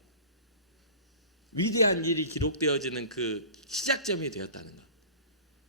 위대한 일이 기록되어지는 그 시작점이 되었다는 것.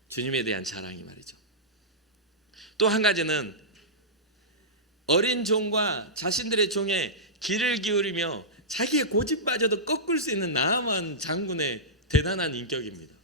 주님에 대한 자랑이 말이죠. 또 한 가지는 어린 종과 자신들의 종에 귀를 기울이며 자기의 고집마저도 꺾을 수 있는 나아만 장군의 대단한 인격입니다.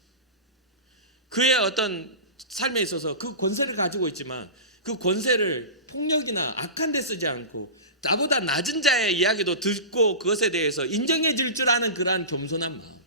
그의 어떤 삶에 있어서 그 권세를 가지고 있지만 그 권세를 폭력이나 악한 데 쓰지 않고 나보다 낮은 자의 이야기도 듣고 그것에 대해서 인정해 줄 줄 아는 그러한 겸손한 마음.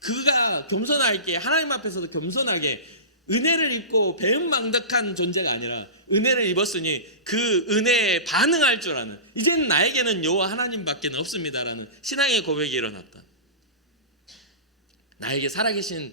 그가 겸손하게 하나님 앞에서도 겸손하게 은혜를 입고 배은망덕한 존재가 아니라 은혜를 입었으니 그 은혜에 반응할 줄 아는, 이제는 나에게는 여호와 하나님밖에 없습니다라는 신앙의 고백이 일어났다. 나에게 살아계신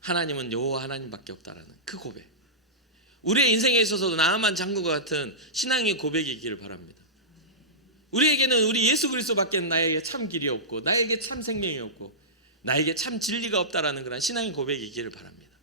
하나님은 여호와 하나님밖에 없다라는 그 고백. 우리의 인생에 있어서도 나아만 장군과 같은 신앙의 고백이 있기를 바랍니다. 우리에게는 우리 예수 그리스도밖에 나에게 참 길이 없고 나에게 참 생명이 없고 나에게 참 진리가 없다라는 그런 신앙의 고백이 있기를 바랍니다.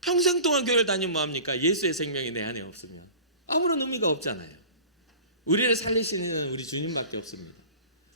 평생 동안 교회를 다니면 뭐합니까? 예수의 생명이 내 안에 없으면 아무런 의미가 없잖아요. 우리를 살리시는 우리 주님밖에 없습니다.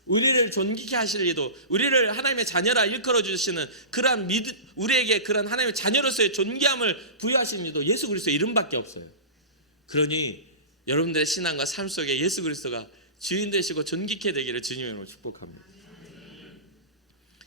우리를 존귀케 하실 이도, 우리를 하나님의 자녀라 일컬어 주시는 그러한 우리에게 그런 하나님의 자녀로서의 존귀함을 부여하시는 이도 예수 그리스도의 이름밖에 없어요. 그러니 여러분들의 신앙과 삶 속에 예수 그리스도가 주인 되시고 존귀케 되기를 주님으로 축복합니다.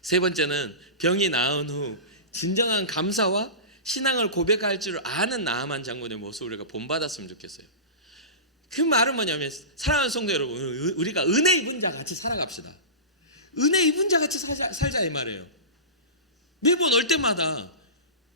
세 번째는 병이 나은 후 진정한 감사와 신앙을 고백할 줄 아는 나아만 장군의 모습을 우리가 본받았으면 좋겠어요. 그 말은 뭐냐면, 사랑하는 성도 여러분, 우리가 은혜 입은 자 같이 살아갑시다. 은혜 입은 자 같이 살자 이 말이에요. 매번 올 때마다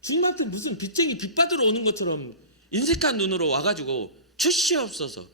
주님한테 무슨 빚쟁이 빚받으러 오는 것처럼 인색한 눈으로 와가지고 주시옵소서,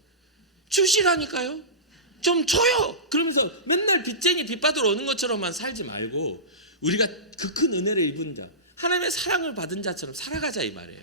주시라니까요, 좀 줘요 그러면서 맨날 빚쟁이 빚받으러 오는 것처럼만 살지 말고 우리가 그 큰 은혜를 입은 자, 하나님의 사랑을 받은 자처럼 살아가자 이 말이에요.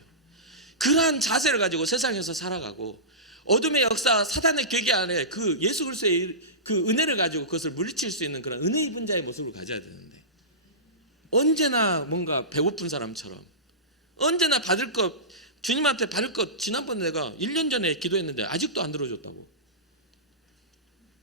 그러한 자세를 가지고 세상에서 살아가고 어둠의 역사, 사단의 괴계 안에 그 예수 그리스도의 그 은혜를 가지고 그것을 물리칠 수 있는 그런 은혜 입은 자의 모습을 가져야 되는데, 언제나 뭔가 배고픈 사람처럼, 언제나 받을 것, 주님한테 받을 것, 지난번에 내가 1년 전에 기도했는데 아직도 안 들어줬다고.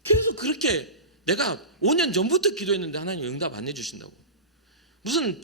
계속 그렇게 내가 5년 전부터 기도했는데 하나님 응답 안 해주신다고. 무슨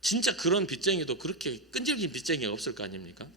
진짜 그런 빚쟁이도 그렇게 끈질긴 빚쟁이가 없을 거 아닙니까?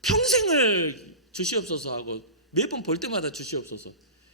평생을 주시옵소서 하고 매번 볼 때마다 주시옵소서.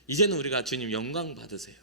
이제는 우리가 주님 영광 받으세요.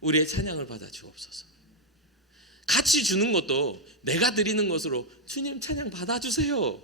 우리의 찬양을 받아 주옵소서. 같이 주는 것도 내가 드리는 것으로 주님 찬양 받아주세요.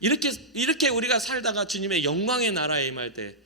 이렇게 우리가 살다가 주님의 영광의 나라에 임할 때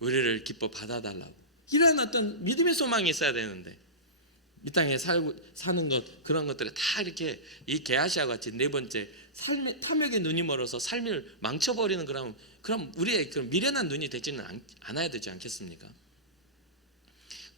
우리를 기뻐 받아달라고, 이런 어떤 믿음의 소망이 있어야 되는데, 이 땅에 사는 것, 그런 것들을 다 이렇게 이 게하시아 같이 네 번째 삶의 탐욕의 눈이 멀어서 삶을 망쳐버리는 그럼 우리의 그런 미련한 눈이 되지는 않아야 되지 않겠습니까?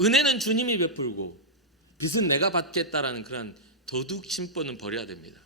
은혜는 주님이 베풀고 빚은 내가 받겠다라는 그런 도둑 심보는 버려야 됩니다.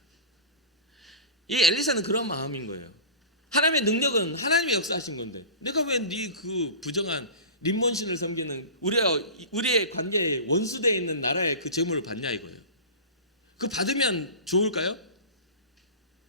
이 엘리사는 그런 마음인 거예요. 하나님의 능력은 하나님의 역사하신 건데 내가 왜 네 그 부정한 림몬신을 섬기는 우리의 관계에 원수되어 있는 나라의 그 재물을 받냐 이거예요. 그거 받으면 좋을까요?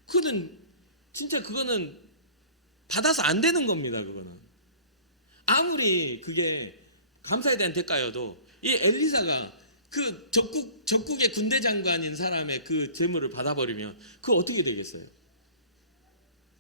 그거는 받아서 안 되는 겁니다. 그거는 아무리 그게 감사에 대한 대가여도 이 엘리사가 그 적국의 군대 장관인 사람의 그 재물을 받아버리면 그거 어떻게 되겠어요?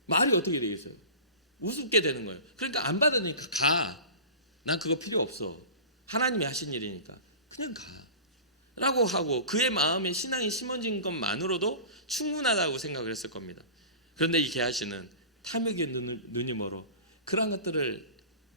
말이 어떻게 되겠어요? 우습게 되는 거예요. 그러니까 안 받으니까 가. 난 그거 필요 없어. 하나님이 하신 일이니까 그냥 가 라고 하고 그의 마음에 신앙이 심어진 것만으로도 충분하다고 생각을 했을 겁니다. 그런데 이 게하시는 탐욕의 눈이 멀어 그런 것들을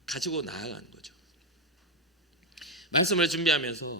가지고 나아간 거죠. 말씀을 준비하면서,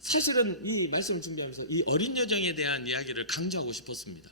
사실은 이 말씀을 준비하면서 이 어린 여정에 대한 이야기를 강조하고 싶었습니다.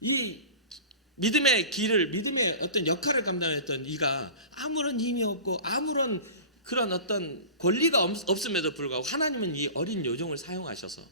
이 믿음의 길을, 믿음의 어떤 역할을 감당했던 이가 아무런 힘이 없고 아무런 그런 어떤 권리가 없음에도 불구하고 하나님은 이 어린 여종을 사용하셔서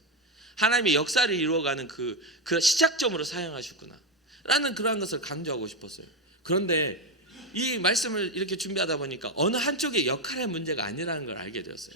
하나님의 역사를 이루어가는 그 시작점으로 사용하셨구나 라는 그러한 것을 강조하고 싶었어요. 그런데 이 말씀을 이렇게 준비하다 보니까 어느 한쪽의 역할의 문제가 아니라는 걸 알게 되었어요.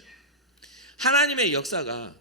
하나님의 역사가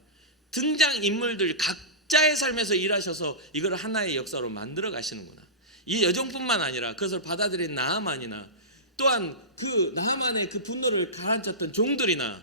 등장인물들 각자의 삶에서 일하셔서 이걸 하나의 역사로 만들어 가시는구나. 이 여종뿐만 아니라 그것을 받아들인 나하만이나 또한 그 나하만의 그 분노를 가라앉혔던 종들이나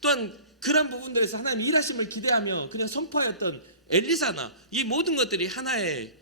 또한 그런 부분들에서 하나님의 일하심을 기대하며 그냥 선포하였던 엘리사나 이 모든 것들이 하나의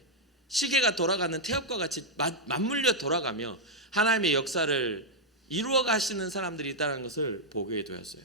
시계가 돌아가는 태엽과 같이 맞물려 돌아가며 하나님의 역사를 이루어 가시는 사람들이 있다는 것을 보게 되었어요.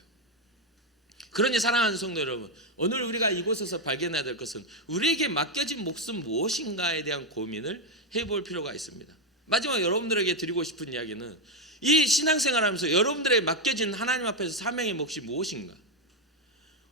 그러니 사랑하는 성도 여러분, 오늘 우리가 이곳에서 발견해야 될 것은 우리에게 맡겨진 몫은 무엇인가에 대한 고민을 해볼 필요가 있습니다. 마지막 여러분들에게 드리고 싶은 이야기는 이 신앙생활하면서 여러분들에게 맡겨진 하나님 앞에서 사명의 몫이 무엇인가?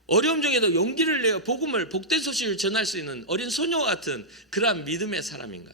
어려움 중에도 용기를 내어 복음을 복된 소식을 전할 수 있는 어린 소녀와 같은 그러한 믿음의 사람인가?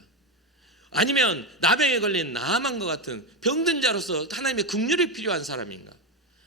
아니면 나병에 걸린 나아만과 같은 병든 자로서 하나님의 긍휼이 필요한 사람인가?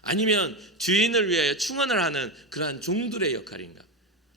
아니면 주인을 위하여 충원을 하는 그러한 종들의 역할인가?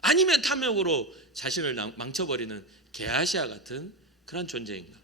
아니면 탐욕으로 자신을 망쳐버리는 게하시아 같은 그런 존재인가?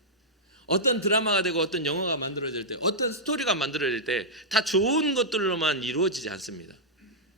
어떤 드라마가 되고 어떤 영화가 만들어질 때, 어떤 스토리가 만들어질 때 다 좋은 것들로만 이루어지지 않습니다.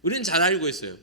우리는 잘 알고 있어요.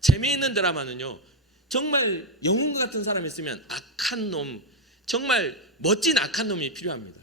재미있는 드라마는요, 정말 영웅 같은 사람이 있으면 악한 놈, 정말 멋진 악한 놈이 필요합니다.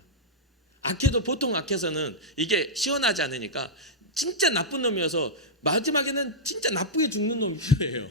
악해도 보통 악해서는 이게 시원하지 않으니까 진짜 나쁜 놈이어서 마지막에는 진짜 나쁘게 죽는 놈이 필요해요.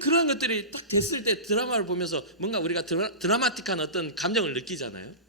그런 것들이 딱 됐을 때 드라마를 보면서 뭔가 우리가 드라마틱한 어떤 감정을 느끼잖아요.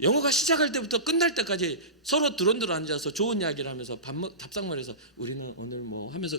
영화가 시작할 때부터 끝날 때까지 서로 드론드로 앉아서 좋은 이야기를 하면서 밥상머리에서 우리는 오늘 뭐 하면서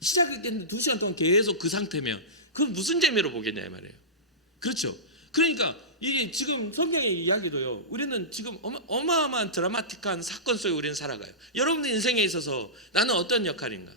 시작했는데 2시간 동안 계속 그 상태면 그건 무슨 재미로 보겠냐 이 말이에요. 그렇죠. 그러니까 이게 지금 성경의 이야기도요, 우리는 지금 어마어마한 드라마틱한 사건 속에 우리는 살아가요. 여러분들 인생에 있어서 나는 어떤 역할인가?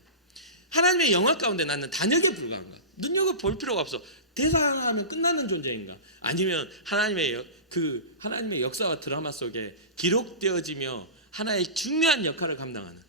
하나님의 영화 가운데 나는 단역에 불과한가? 눈여겨볼 필요가 없어. 대사 하나 하면 끝나는 존재인가? 아니면 하나님의 역사와 드라마 속에 기록되어지며 하나의 중요한 역할을 감당하는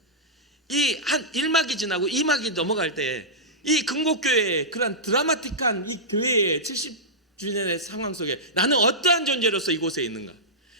이 한 1막이 지나고 2막이 넘어갈 때 이 금곡교회의 그런 드라마틱한 이 교회의 70주년의 상황 속에 나는 어떠한 존재로서 이곳에 있는가?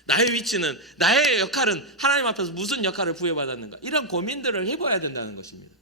나의 위치는, 나의 역할은 하나님 앞에서 무슨 역할을 부여받았는가? 이런 고민들을 해봐야 된다는 것입니다.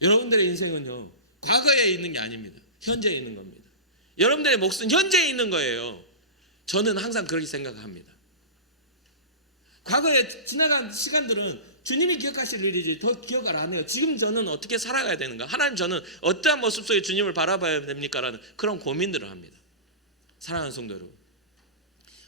여러분들의 인생은요, 과거에 있는 게 아닙니다. 현재에 있는 겁니다. 여러분들의 몫은 현재에 있는 거예요. 저는 항상 그렇게 생각합니다. 과거에 지나간 시간들은 주님이 기억하실 일이지 더 기억을 안 해요. 지금 저는 어떻게 살아가야 되는가? 하나님, 저는 어떠한 모습 속에 주님을 바라봐야 됩니까? 라는 그런 고민들을 합니다. 사랑하는 성도 여러분,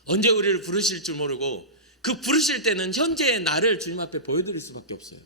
언제 우리를 부르실 줄 모르고 그 부르실 때는 현재의 나를 주님 앞에 보여드릴 수밖에 없어요.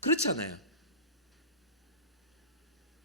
그렇지 않아요?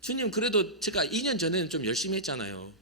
주님, 그래도 제가 2년 전에는 좀 열심히 했잖아요.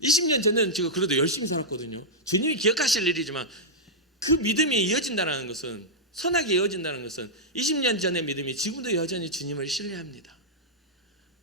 20년 전에는 제가 그래도 열심히 살았거든요. 주님이 기억하실 일이지만 그 믿음이 이어진다는 것은, 선하게 이어진다는 것은 20년 전의 믿음이 지금도 여전히 주님을 신뢰합니다.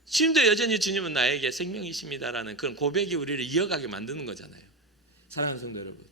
지금도 여전히 주님은 나에게 생명이십니다라는 그런 고백이 우리를 이어가게 만드는 거잖아요. 사랑하는 성도 여러분,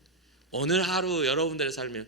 오늘 하루 여러분들의 삶에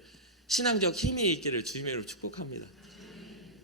신앙적 힘이 있기를 주님으로 축복합니다.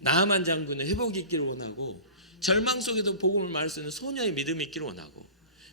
나아만 장군의 회복이 있기를 원하고, 절망 속에도 복음을 말할 수 있는 소녀의 믿음이 있기를 원하고,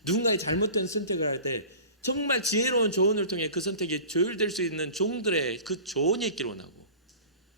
누군가의 잘못된 선택을 할 때 정말 지혜로운 조언을 통해 그 선택이 조율될 수 있는 종들의 그 조언이 있기를 원하고,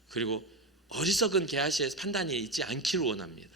그리고 어리석은 게하시의 판단이 있지 않기를 원합니다.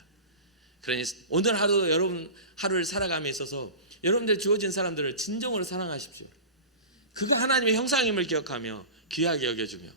그러니 오늘 하루 여러분 하루를 살아감에 있어서 여러분들 주어진 사람들을 진정으로 사랑하십시오. 그가 하나님의 형상임을 기억하며 귀하게 여겨주며,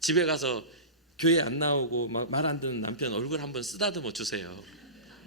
집에 가서 교회 안 나오고 말 안 듣는 남편 얼굴 한번 쓰다듬어 주세요.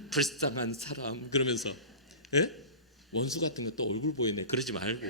불쌍한 사람 그러면서, 예? 원수 같은 거 또 얼굴 보이네 그러지 말고.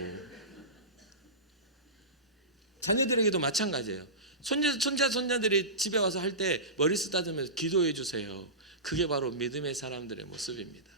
자녀들에게도 마찬가지예요. 손자들이 집에 와서 할 때 머리 쓰다듬으면서 기도해 주세요. 그게 바로 믿음의 사람들의 모습입니다.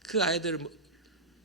그 아이들을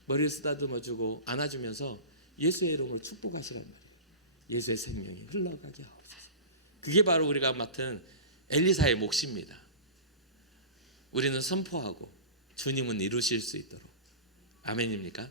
머리를 쓰다듬어 주고 안아주면서 예수의 이름으로 축복하시란 말이에요. 예수의 생명이 흘러가게 하옵소서. 그게 바로 우리가 맡은 엘리사의 몫입니다. 우리는 선포하고 주님은 이루실 수 있도록. 아멘입니까?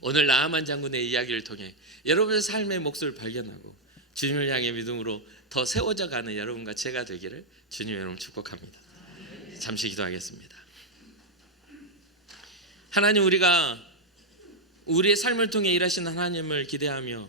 오늘 나아만 장군의 이야기를 통해 여러분의 삶의 몫을 발견하고 주님을 향해 믿음으로 더 세워져 가는 여러분과 제가 되기를 주님의 이름으로 축복합니다. 잠시 기도하겠습니다. 하나님, 우리가 우리의 삶을 통해 일하시는 하나님을 기대하며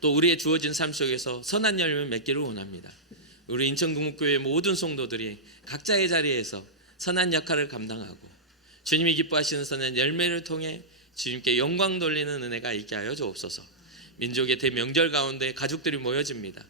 또 우리의 주어진 삶 속에서 선한 열매를 맺기를 원합니다. 우리 인천국목교회 모든 성도들이 각자의 자리에서 선한 역할을 감당하고 주님이 기뻐하시는 선한 열매를 통해 주님께 영광 돌리는 은혜가 있게 하여 주옵소서. 민족의 대명절 가운데 가족들이 모여집니다.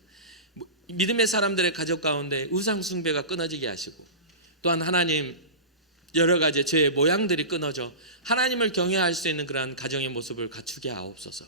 믿음의 사람들의 가족 가운데 우상 숭배가 끊어지게 하시고, 또한 하나님 여러 가지 죄의 모양들이 끊어져 하나님을 경외할 수 있는 그러한 가정의 모습을 갖추게 하옵소서.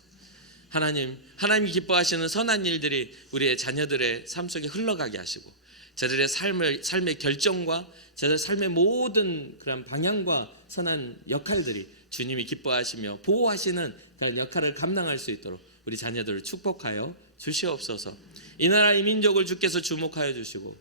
하나님이 기뻐하시는 선한 일들이 우리의 자녀들의 삶 속에 흘러가게 하시고, 저들의 삶의 결정과 저들의 삶의 모든 그런 방향과 선한 역할들이 주님이 기뻐하시며 보호하시는 그런 역할을 감당할 수 있도록 우리 자녀들을 축복하여 주시옵소서. 이 나라 이 민족을 주께서 주목하여 주시고,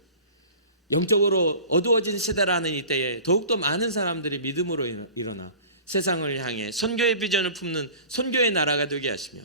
영적으로 어두워진 시대라는 이때에 더욱더 많은 사람들이 믿음으로 일어나 세상을 향해 선교의 비전을 품는 선교의 나라가 되게 하시며,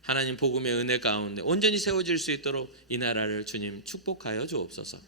하나님 복음의 은혜 가운데 온전히 세워질 수 있도록 이 나라를 주님 축복하여 주옵소서.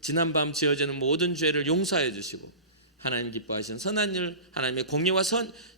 지난밤 지어지는 모든 죄를 용서하여 주시고, 하나님 기뻐하시는 선한 일, 하나님의 공의와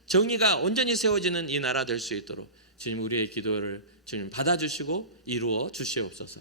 정의가 온전히 세워지는 이 나라 될 수 있도록 주님 우리의 기도를 주님 받아주시고 이루어 주시옵소서.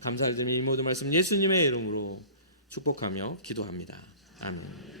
감사드리며 이 모든 말씀 예수님의 이름으로 축복하며 기도합니다. 아멘.